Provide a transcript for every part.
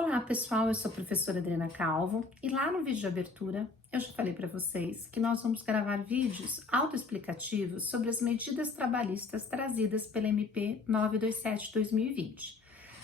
Olá pessoal, eu sou a professora Adriana Calvo e lá no vídeo de abertura eu já falei para vocês que nós vamos gravar vídeos autoexplicativos sobre as medidas trabalhistas trazidas pela MP 927/2020.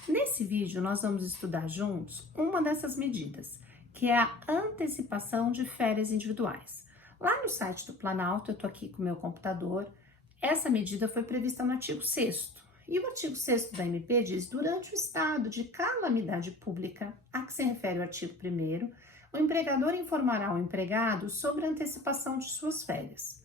Nesse vídeo nós vamos estudar juntos uma dessas medidas, que é a antecipação de férias individuais. Lá no site do Planalto, eu estou aqui com o meu computador, essa medida foi prevista no artigo 6º. E o artigo 6º da MP diz: durante o estado de calamidade pública, a que se refere o artigo 1º, o empregador informará ao empregado sobre a antecipação de suas férias.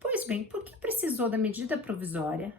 Pois bem, por que precisou da medida provisória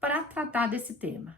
para tratar desse tema?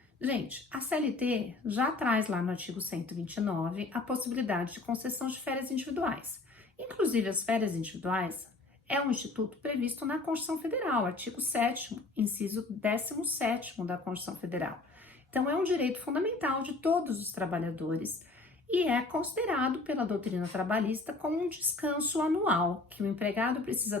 Gente, a CLT já traz lá no artigo 129 a possibilidade de concessão de férias individuais. Inclusive, as férias individuais é um instituto previsto na Constituição Federal, artigo 7º, inciso 17º da Constituição Federal. Então, é um direito fundamental de todos os trabalhadores e é considerado pela doutrina trabalhista como um descanso anual, que o empregado precisa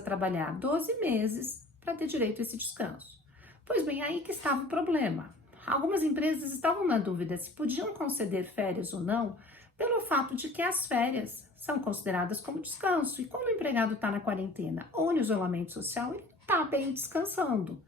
trabalhar 12 meses para ter direito a esse descanso. Pois bem, aí que estava o problema. Algumas empresas estavam na dúvida se podiam conceder férias ou não, pelo fato de que as férias são consideradas como descanso. E quando o empregado está na quarentena ou no isolamento social, ele está bem descansando.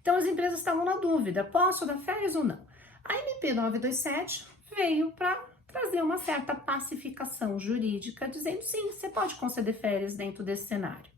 Então, as empresas estavam na dúvida, posso dar férias ou não? A MP 927 veio para trazer uma certa pacificação jurídica, dizendo sim, você pode conceder férias dentro desse cenário.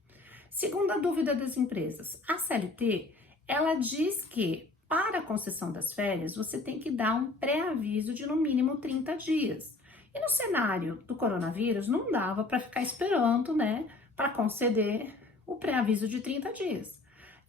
Segundo a dúvida das empresas, a CLT, ela diz que para a concessão das férias, você tem que dar um pré-aviso de no mínimo 30 dias. E no cenário do coronavírus, não dava para ficar esperando, né, para conceder o pré-aviso de 30 dias.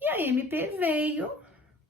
E a MP veio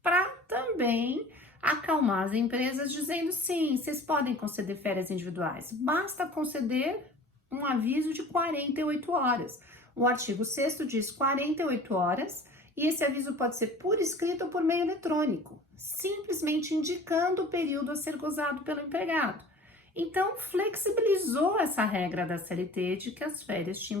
para também acalmar as empresas, dizendo sim, vocês podem conceder férias individuais, basta conceder um aviso de 48 horas. O artigo 6º diz 48 horas, e esse aviso pode ser por escrito ou por meio eletrônico, simplesmente indicando o período a ser gozado pelo empregado. Então, flexibilizou essa regra da CLT de que as férias tinham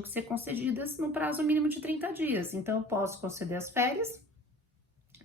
que ser concedidas no prazo mínimo de 30 dias. Então, eu posso conceder as férias,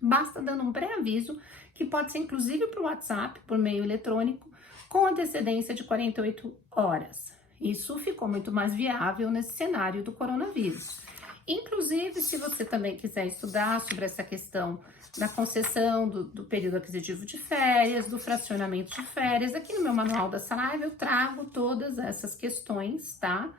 basta dando um pré-aviso, que pode ser inclusive por WhatsApp, por meio eletrônico, com antecedência de 48 horas. Isso ficou muito mais viável nesse cenário do coronavírus. Inclusive, se você também quiser estudar sobre essa questão da concessão do período aquisitivo de férias, do fracionamento de férias, aqui no meu manual da Saraiva eu trago todas essas questões, tá?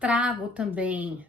Trago também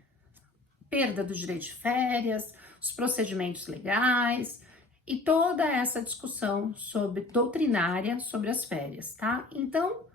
perda do direito de férias, os procedimentos legais e toda essa discussão sobre doutrinária sobre as férias, tá? Então,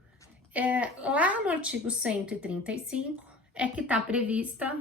lá no artigo 135 é que está prevista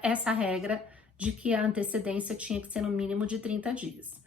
essa regra de que a antecedência tinha que ser no mínimo de 30 dias.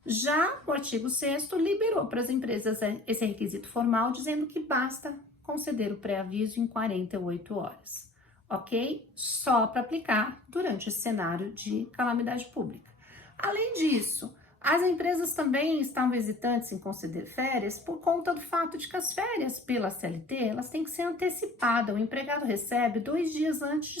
Já o artigo 6º liberou para as empresas esse requisito formal, dizendo que basta conceder o pré-aviso em 48 horas, ok? Só para aplicar durante esse cenário de calamidade pública. Além disso, as empresas também estavam hesitantes em conceder férias por conta do fato de que as férias pela CLT, elas têm que ser antecipadas. O empregado recebe 2 dias antes de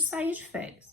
sair de férias.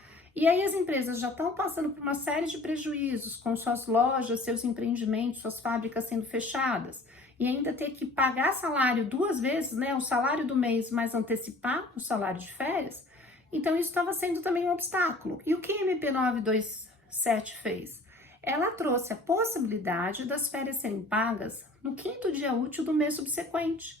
E aí as empresas já estão passando por uma série de prejuízos com suas lojas, seus empreendimentos, suas fábricas sendo fechadas. E ainda ter que pagar salário 2 vezes, né? O salário do mês, mas antecipar o salário de férias. Então isso estava sendo também um obstáculo. E o que a MP 927 fez? Ela trouxe a possibilidade das férias serem pagas no 5º dia útil do mês subsequente.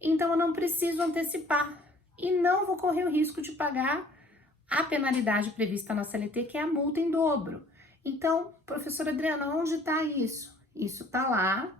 Então, eu não preciso antecipar e não vou correr o risco de pagar a penalidade prevista na CLT, que é a multa em dobro. Então, professora Adriana, onde está isso? Isso está lá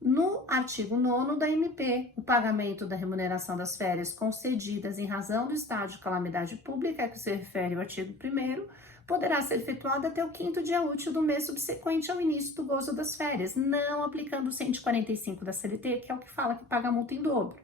no artigo 9º da MP, o pagamento da remuneração das férias concedidas em razão do estado de calamidade pública, que se refere ao artigo 1º, poderá ser efetuado até o 5º dia útil do mês subsequente ao início do gozo das férias, não aplicando o 145 da CLT, que é o que fala que paga a multa em dobro.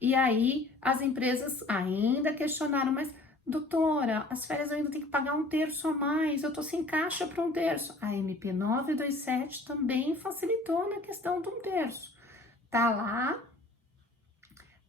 E aí, as empresas ainda questionaram, mas doutora, as férias eu ainda tenho que pagar 1/3 a mais, eu tô sem caixa para 1/3. A MP 927 também facilitou na questão do 1/3. Tá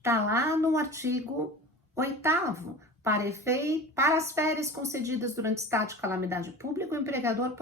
lá no artigo 8º. Para as férias concedidas durante estado de calamidade pública, o empregador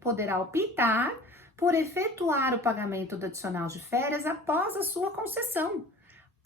poderá optar por efetuar o pagamento do adicional de férias após a sua concessão,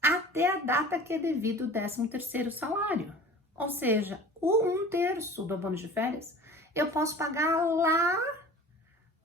até a data que é devido o 13º salário. Ou seja, o 1/3 do abono de férias eu posso pagar lá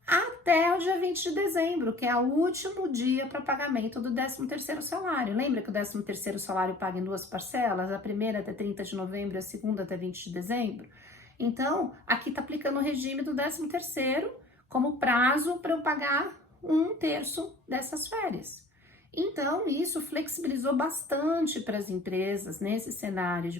até o dia 20 de dezembro, que é o último dia para pagamento do 13º salário. Lembra que o 13º salário paga em 2 parcelas, a primeira até 30 de novembro e a segunda até 20 de dezembro? Então, aqui está aplicando o regime do 13º como prazo para eu pagar 1/3 dessas férias. Então, isso flexibilizou bastante para as empresas, nesse cenário de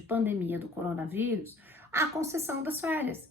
pandemia do coronavírus, a concessão das férias.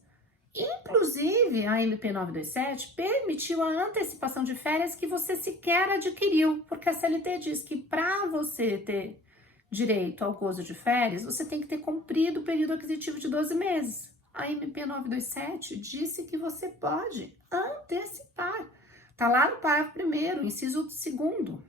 Inclusive, a MP 927 permitiu a antecipação de férias que você sequer adquiriu, porque a CLT diz que para você ter direito ao gozo de férias, você tem que ter cumprido o período aquisitivo de 12 meses. A MP 927 disse que você pode antecipar. Está lá no parágrafo 1º, inciso 2º.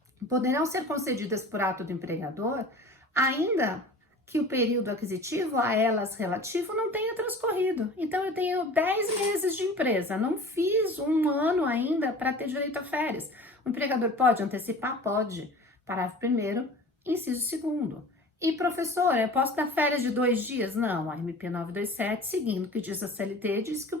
Poderão ser concedidas por ato do empregador, ainda que o período aquisitivo a elas relativo não tenha transcorrido. Então, eu tenho 10 meses de empresa, não fiz um ano ainda para ter direito a férias. O empregador pode antecipar? Pode. Parágrafo 1º, inciso 2º. E, professora, eu posso dar férias de 2 dias? Não, a MP 927, seguindo o que diz a CLT, diz que o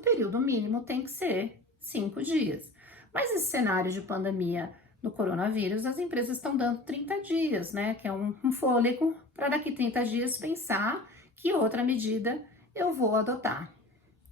período mínimo tem que ser 5 dias. Mas esse cenário de pandemia no coronavírus, as empresas estão dando 30 dias, né? Que é um fôlego para daqui 30 dias pensar que outra medida eu vou adotar.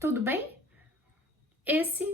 Tudo bem? Esse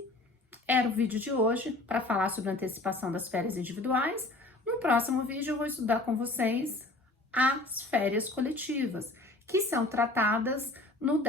era o vídeo de hoje para falar sobre a antecipação das férias individuais. No próximo vídeo eu vou estudar com vocês as férias coletivas, que são tratadas no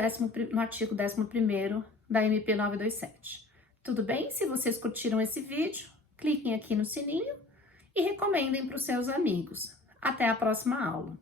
artigo 11º da MP 927. Tudo bem? Se vocês curtiram esse vídeo, cliquem aqui no sininho e recomendem para os seus amigos. Até a próxima aula!